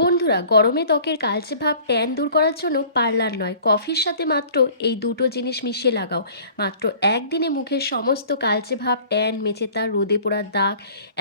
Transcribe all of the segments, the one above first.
বন্ধুরা, গরমে ত্বকের কালচে ভাব ট্যান দূর করার জন্য পার্লার নয়, কফির সাথে মাত্র এই দুটো জিনিস মিশিয়ে লাগাও। মাত্র একদিনে মুখের সমস্ত কালচে ভাব, ট্যান, মেচেতা, রোদে পোড়ার দাগ,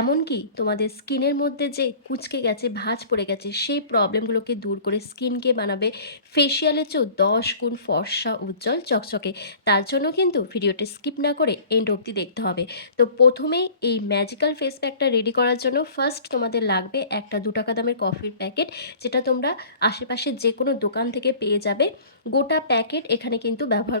এমনকি তোমাদের স্কিনের মধ্যে যে কুঁচকে গেছে, ভাঁজ পড়ে গেছে, সেই প্রবলেমগুলোকে দূর করে স্কিনকে বানাবে ফেসিয়ালের চেয়েও 10 গুণ ফর্সা, উজ্জ্বল, চকচকে। তার জন্য কিন্তু ভিডিওটি স্কিপ না করে এন্ড অবধি দেখতে হবে। তো প্রথমেই এই ম্যাজিক্যাল ফেস প্যাকটা রেডি করার জন্য ফার্স্ট তোমাদের লাগবে একটা 2 টাকা দামের কফির প্যাকেট, যেটা তোমরা আশেপাশে যে কোনো দোকান থেকে পেয়ে যাবে। গোটা প্যাকেট এখানে কিন্তু ব্যবহার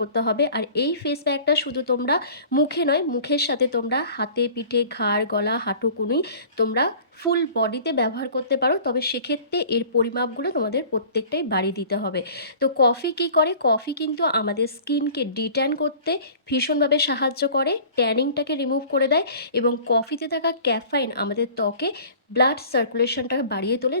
করতে হবে। আর এই ফেস প্যাকটা শুধু তোমরা মুখে নয়, মুখের সাথে তোমরা হাতে, পিঠে, ঘাড়, গলা, হাঁটু, কনুই তোমরা ফুল বডিতে ব্যবহার করতে পারো। তবে সেক্ষেত্রে এর পরিমাপগুলো তোমাদের প্রত্যেকটাই বাড়িয়ে দিতে হবে। তো কফি কী করে? কফি কিন্তু আমাদের স্কিনকে ডিট্যান করতে ভীষণভাবে সাহায্য করে, ট্যানিংটাকে রিমুভ করে দেয়, এবং কফিতে থাকা ক্যাফাইন আমাদের ত্বকে ব্লাড সার্কুলেশনটাকে বাড়িয়ে তোলে,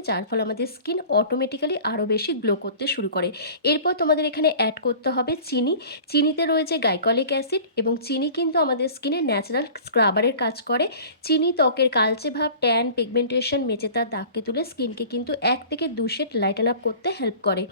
যার ফলে আমাদের স্কিন অটোমেটিক্যালি আরও বেশি গ্লো করতে শুরু করে। এরপর তোমাদের এখানে অ্যাড করতে হবে চিনি। চিনিতে রয়েছে গাইকলিক অ্যাসিড, এবং চিনি কিন্তু আমাদের স্কিনে ন্যাচারাল স্ক্রাবারের কাজ করে। চিনি ত্বকের কালচে ভাব, ট্যান, পিগমেন্টেশন, মেচেতার দাগকে তুলে স্কিনকে কিন্তু 1 থেকে 2 শেড লাইটেন আপ করতে হেল্প করে।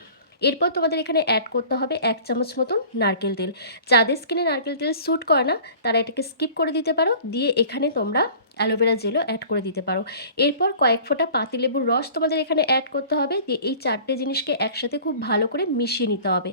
এরপর তোমাদের এখানে অ্যাড করতে হবে 1 চামচ মতন নারকেল তেল। যাদের স্কিনে নারকেল তেল স্যুট করে না, তারা এটাকে স্কিপ করে দিতে পারো। দিয়ে এখানে তোমরা অ্যালোভেরা জেলও অ্যাড করে দিতে পারো। এরপর কয়েক ফোঁটা পাতিলেবুর রস তোমাদের এখানে অ্যাড করতে হবে। দিয়ে এই 4টে জিনিসকে একসাথে খুব ভালো করে মিশিয়ে নিতে হবে।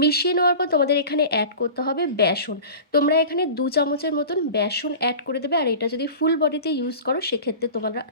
মিশিয়ে নেওয়ার পর তোমাদের এখানে অ্যাড করতে হবে বেসন। তোমরা এখানে 2 চামচের মতন বেসন অ্যাড করে দেবে। আর এটা যদি ফুল বডিতে ইউজ করো, সেক্ষেত্রে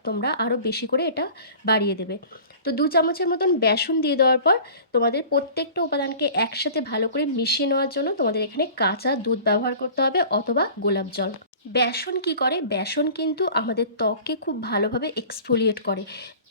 তোমরা আরও বেশি করে এটা বাড়িয়ে দেবে। তো 2 চামচের মতন বেসন দিয়ে দেওয়ার পর তোমাদের প্রত্যেকটা উপাদানকে একসাথে ভালো করে মিশিয়ে নেওয়ার জন্য তোমাদের এখানে কাঁচা দুধ ব্যবহার করতে হবে, অথবা গোলাপ জল। বেসন কি করে? বেসন কিন্তু আমাদের ত্বককে খুব ভালোভাবে এক্সফোলিয়েট করে।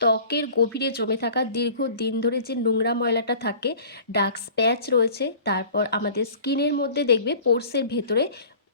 ত্বকের গভীরে জমে থাকা দীর্ঘদিন ধরে যে নোংরা ময়লাটা থাকে, ডার্ক স্প্যাচ রয়েছে, তারপর আমাদের স্কিনের মধ্যে দেখবে পোরসের ভেতরে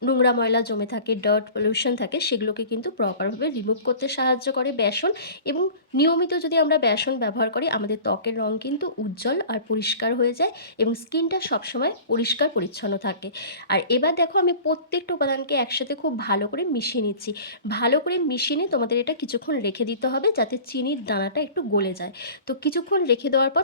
নোংরা ময়লা জমে থাকে, ডার্ট পলিউশন থাকে, সেগুলোকে কিন্তু প্রপারভাবে রিমুভ করতে সাহায্য করে বেসন। এবং নিয়মিত যদি আমরা বেসন ব্যবহার করি, আমাদের ত্বকের রং কিন্তু উজ্জ্বল আর পরিষ্কার হয়ে যায়, এবং স্কিনটা সবসময় পরিষ্কার পরিচ্ছন্ন থাকে। আর এবার দেখো, আমি প্রত্যেকটা উপাদানকে একসাথে খুব ভালো করে মিশিয়ে নিচ্ছি। ভালো করে মিশিয়ে নিয়ে তোমাদের এটা কিছুক্ষণ রেখে দিতে হবে, যাতে চিনির দানাটা একটু গলে যায়। তো কিছুক্ষণ রেখে দেওয়ার পর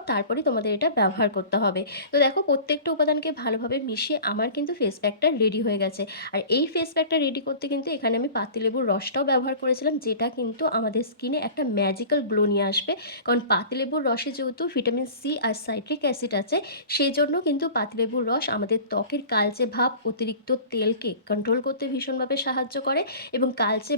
তারপরে তোমাদের এটা ব্যবহার করতে হবে। তো দেখো, প্রত্যেকটা উপাদানকে ভালোভাবে মিশিয়ে আমার কিন্তু ফেস প্যাকটা রেডি হয়ে গেছে। আর এই ফেস প্যাকটা রেডি করতে কিন্তু এখানে আমি পাতিলেবুর রসটাও ব্যবহার করেছিলাম, যেটা কিন্তু আমাদের স্কিনে একটা ম্যাজিক্যাল গ্লো নিয়ে আসবে। কারণ পাতিলেবুর রসে যেহেতু ভিটামিন সি আর সাইট্রিক অ্যাসিড আছে, সেই জন্য কিন্তু পাতিলেবুর রস আমাদের ত্বকের কালচে ভাব, অতিরিক্ত তেলকে কন্ট্রোল করতে ভীষণভাবে সাহায্য করে, এবং কালচে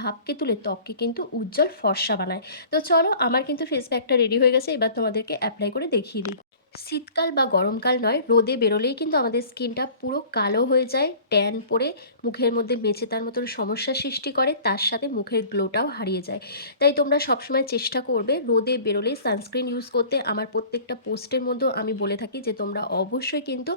ভাবকে তুলে ত্বককে কিন্তু উজ্জ্বল ফর্সা বানায়। তো চলো, আমার কিন্তু ফেস প্যাকটা রেডি হয়ে গেছে। এবার তোমাদেরকে অ্যাপ্লাই করে দেখিয়ে দিই। শীতকাল বা গরমকাল নয়, রোদে বেরোলেই কিন্তু আমাদের স্কিনটা পুরো কালো হয়ে যায়, ট্যান পড়ে মুখের মধ্যে মেচেতার মতন সমস্যার সৃষ্টি করে, তার সাথে মুখের গ্লোটাও হারিয়ে যায়। তাই তোমরা সবসময় চেষ্টা করবে রোদে বেরোলেই সানস্ক্রিন ইউজ করতে। আমার প্রত্যেকটা পোস্টের মধ্যেও আমি বলে থাকি যে তোমরা অবশ্যই কিন্তু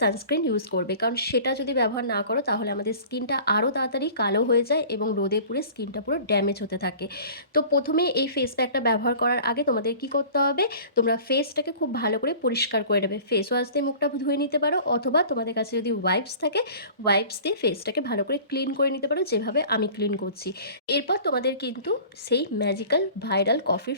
সানস্ক্রিন ইউজ করবে, কারণ সেটা যদি ব্যবহার না করো, তাহলে আমাদের স্কিনটা আরও তাড়াতাড়ি কালো হয়ে যায়, এবং রোদে পুড়ে স্কিনটা পুরো ড্যামেজ হতে থাকে। তো প্রথমে এই ফেস প্যাকটা ব্যবহার করার আগে তোমাদের কি করতে হবে? তোমরা ফেসটাকে খুব ভালো করে পরিষ্কার করে নেবে। ফেস ওয়াশ দিয়ে মুখটা ধুয়ে নিতে পারো, অথবা তোমাদের কাছে যদি ওয়াইপস থাকে, ওয়াইপস দিয়ে ফেসটাকে ভালো করে ক্লিন করে নিতে পারো, যেভাবে আমি ক্লিন করছি। এরপর তোমাদের কিন্তু সেই ম্যাজিক্যাল ভাইরাল কফির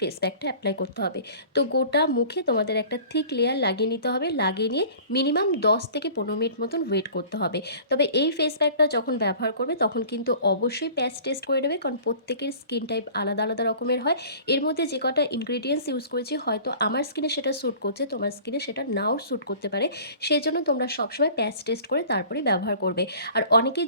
ফেস প্যাকটা অ্যাপ্লাই করতে হবে। তো গোটা মুখে তোমাদের একটা থিক লেয়ার লাগিয়ে নিতে হবে। লাগিয়ে নিয়ে মিনিমাম 10 থেকে 15 মিনিট মতন ওয়েট করতে হবে। তবে এই ফেস প্যাকটা যখন ব্যবহার করবে, তখন কিন্তু অবশ্যই প্যাচ টেস্ট করে নেবে, কারণ প্রত্যেকের স্কিন টাইপ আলাদা আলাদা রকমের হয়। এর মধ্যে যে কটা ইনগ্রিডিয়েন্টস ইউজ করেছি, হয়তো আমার স্কিনে সেটা স্যুট করছে, তোমার স্কিনে সেটা নাও স্যুট করতে পারে। সেই জন্য তোমরা সবসময় প্যাচ টেস্ট করে তারপরে ব্যবহার করবে। আর অনেকেই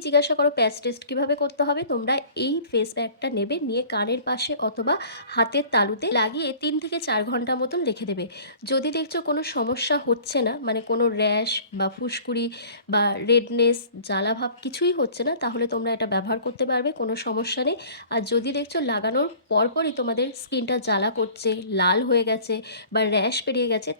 জিজ্ঞাসা করো প্যাচ টেস্ট কীভাবে করতে হবে। তোমরা এই ফেস প্যাকটা নেবে, নিয়ে কানের পাশে অথবা হাতের তালুতে লাগিয়ে 3 থেকে 4 ঘন্টা মতন রেখে দেবে। যদি দেখছো কোনো সমস্যা হচ্ছে না, মানে কোনো র্যাশ বা ফুসকুড়ি বা রেডনেস, জ্বালাভাব কিছুই হচ্ছে না, তাহলে তোমরা এটা ব্যবহার করতে পারবে, কোনো সমস্যা নেই। আর যদি দেখছো লাগানোর পরপরই তোমাদের স্কিনটা জ্বালা করছে, লাল হয়ে গেছে বা র্যাশ বেরিয়ে গেছে,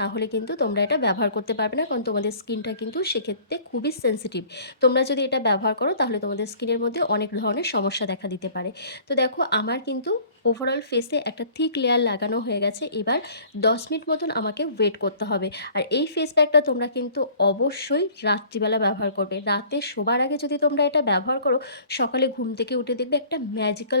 তাহলে কিন্তু তোমরা এটা ব্যবহার করতে পারবে না, কারণ তোমাদের স্কিনটা কিন্তু সেক্ষেত্রে খুবই সেন্সিটিভ। তোমরা যদি এটা ব্যবহার করো, তাহলে তোমাদের স্কিনের মধ্যে অনেক ধরনের সমস্যা দেখা দিতে পারে। তো দেখো, আমার কিন্তু ওভারঅল ফেসে একটা থিক লেয়ার লাগানো হয়ে গেছে। এবার ১০ মিনিট মতন আমাকে ওয়েট করতে হবে। আর এই ফেস প্যাকটা তোমরা কিন্তু অবশ্যই রাত্রিবেলা ব্যবহার করবে। রাতে শোবার আগে যদি তোমরা এটা ব্যবহার করো, সকালে ঘুম থেকে উঠে দেখবে একটা ম্যাজিক্যাল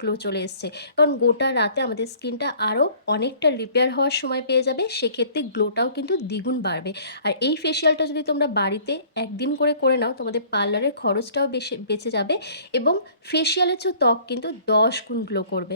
গ্লো চলে এসছে। কারণ গোটা রাতে আমাদের স্কিনটা আরও অনেকটা রিপেয়ার হওয়ার সময় পেয়ে যাবে। সেক্ষেত্রে গ্লোটাও কিন্তু দ্বিগুণ বাড়বে। আর এই ফেসিয়ালটা যদি তোমরা বাড়িতে একদিন করে নাও, তোমাদের পার্লারের খরচটাও বেঁচে যাবে এবং ফেসিয়ালের চেয়েও ত্বক কিন্তু ১০ গুণ গ্লো করবে।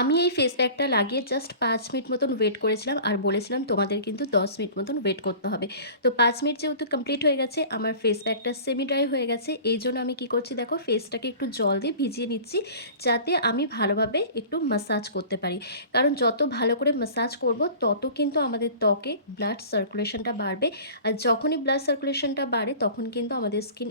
আমি এই ফেস প্যাকটা লাগিয়ে জাস্ট ৫ মিনিট মতন ওয়েট করেছিলাম আর বলেছিলাম তোমাদের কিন্তু ১০ মিনিট মতন ওয়েট করতে হবে। তো ৫ মিনিট যেহেতু কমপ্লিট হয়ে গেছে, আমার ফেস প্যাকটা সেমি ড্রাই হয়ে গেছে। এইজন্য আমি কি করছি দেখো, ফেসটাকে একটু জল দিয়ে ভিজিয়ে নিচ্ছি, যাতে আমি ভালোভাবে একটু ম্যাসাজ করতে পারি। কারণ যত ভালো করে ম্যাসাজ করব, তত কিন্তু আমাদের ত্বকে ব্লাড সার্কুলেশনটা বাড়বে। আর যখনই ব্লাড সার্কুলেশনটা বাড়ে, তখন কিন্তু আমাদের স্কিন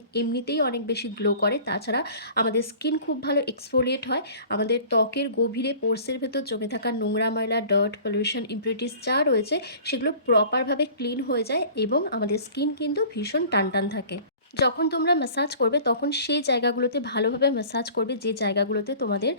এমনিতেই অনেক বেশি গ্লো করে। তাছাড়া আমাদের স্কিন খুব ভালো এক্সফোলিয়েট হয়। আমাদের ত্বকের গভীরে পোরসের ভেতর জমে থাকা নোংরা ময়লা, ডার্ট, পলিউশন, ইমপিউরিটিস যা রয়েছে, সেগুলো প্রপারভাবে ক্লিন হয়ে যায় এবং আমাদের স্কিন কিন্তু ভীষণ টানটান থাকে। যখন তোমরা ম্যাসাজ করবে, তখন সেই জায়গাগুলোতে ভালোভাবে ম্যাসাজ করবে যে জায়গাগুলোতে তোমাদের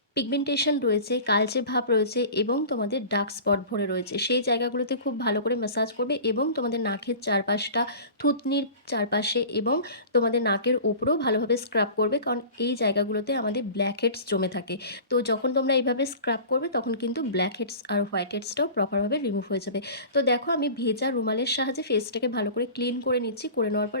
পিগমেন্টেশন রয়েছে, কালচে ভাব রয়েছে এবং তোমাদের ডার্ক স্পট ভরে রয়েছে। সেই জায়গাগুলোতে খুব ভালো করে ম্যাসাজ করবে এবং তোমাদের নাকের চারপাশটা, থুতনির চারপাশে এবং তোমাদের নাকের ওপরেও ভালোভাবে স্ক্রাব করবে। কারণ এই জায়গাগুলোতে আমাদের ব্ল্যাক হেডস জমে থাকে। তো যখন তোমরা এইভাবে স্ক্রাব করবে, তখন কিন্তু black heads are white হেডসটাও প্রপারভাবে remove হয়ে যাবে। তো দেখো, আমি ভেজা রুমালের সাহায্যে ফেসটাকে ভালো করে ক্লিন করে নিচ্ছি। করে নেওয়ার পর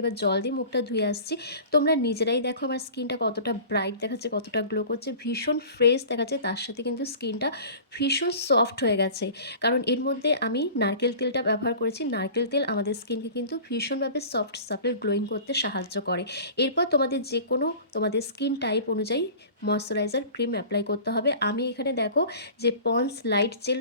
এবার জল দিয়ে মুখটা ধুয়ে আসছি। তোমরা নিজেরাই দেখো আমার স্কিনটা কতটা ব্রাইট দেখাচ্ছে, কতটা গ্লো করছে, ভীষণ ফ্রেশ দেখাচ্ছে। তার সাথে কিন্তু স্কিনটা ভীষণ সফট হয়ে গেছে। কারণ এর মধ্যে আমি নারকেল তেলটা ব্যবহার করেছি। নারকেল তেল আমাদের স্কিনকে কিন্তু ভীষণভাবে সফট, সাপেল, গ্লোয়িং করতে সাহায্য করে। এরপর তোমাদের যে কোনো তোমাদের স্কিন টাইপ অনুযায়ী ময়শ্চারাইজার ক্রিম অ্যাপ্লাই করতে হবে। আমি এখানে দেখো যে ponds light jail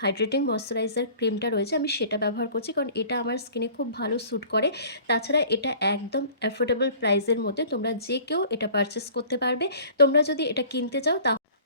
hydrating moisturiser ক্রিমটা রয়েছে, আমি সেটা ব্যবহার করছি। কারণ এটা আমার স্কিনে খুব ভালো স্যুট করে। তাছাড়া এটা একদম অ্যাফোর্ডেবল প্রাইসের মধ্যে তোমরা যে কেউ এটা পারচেস করতে পারবে। তোমরা যদি এটা কিনতে চাও,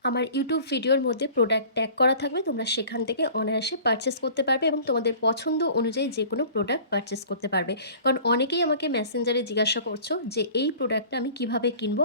আমার ইউটিউব ভিডিওর মধ্যে প্রোডাক্ট ট্যাগ করা থাকবে, তোমরা সেখান থেকে অনায়াসে পারচেস করতে পারবে এবং তোমাদের পছন্দ অনুযায়ী যে কোনো প্রোডাক্ট পারচেস করতে পারবে। কারণ অনেকেই আমাকে মেসেঞ্জারে জিজ্ঞাসা করছো যে এই প্রোডাক্টটা আমি কিভাবে কিনবো।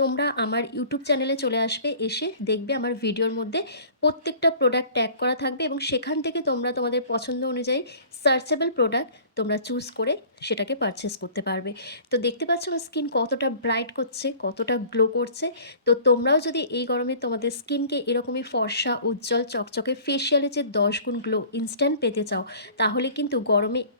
তোমরা আমার ইউটিউব চ্যানেলে চলে আসবে, এসে দেখবে আমার ভিডিওর মধ্যে প্রত্যেকটা প্রোডাক্ট ট্যাগ করা থাকবে এবং সেখান থেকে তোমরা তোমাদের পছন্দ অনুযায়ী সার্চেবল প্রোডাক্ট তোমরা চুজ করে সেটাকে পারচেস করতে পারবে। তো দেখতে পাচ্ছ আমার স্কিন কতটা ব্রাইট করছে, কতটা গ্লো করছে। তো তোমরাও যদি এই গরমে তোমাদের স্কিনকে এরকমই ফর্সা, উজ্জ্বল, চকচকে, ফেসিয়ালে যে ১০ গুণ গ্লো ইনস্ট্যান্ট পেতে চাও, তাহলে কিন্তু গরমে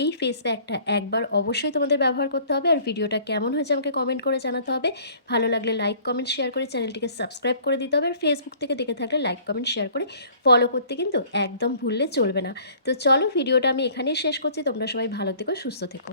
এই ফেস প্যাকটা একবার অবশ্যই তোমাদের ব্যবহার করতে হবে। আর ভিডিওটা কেমন হয়েছে আমাকে কমেন্ট করে জানাতে হবে। ভালো লাগলে লাইক, কমেন্ট, শেয়ার করে চ্যানেলটিকে সাবস্ক্রাইব করে দিতে হবে। আর ফেসবুক থেকে দেখে থাকলে লাইক, কমেন্ট, শেয়ার করে ফলো করতে কিন্তু একদম ভুললে চলবে না। তো চলো, ভিডিওটা আমি এখানেই শেষ করছি। তোমরা সবাই ভালো থেকো, সুস্থ থেকো।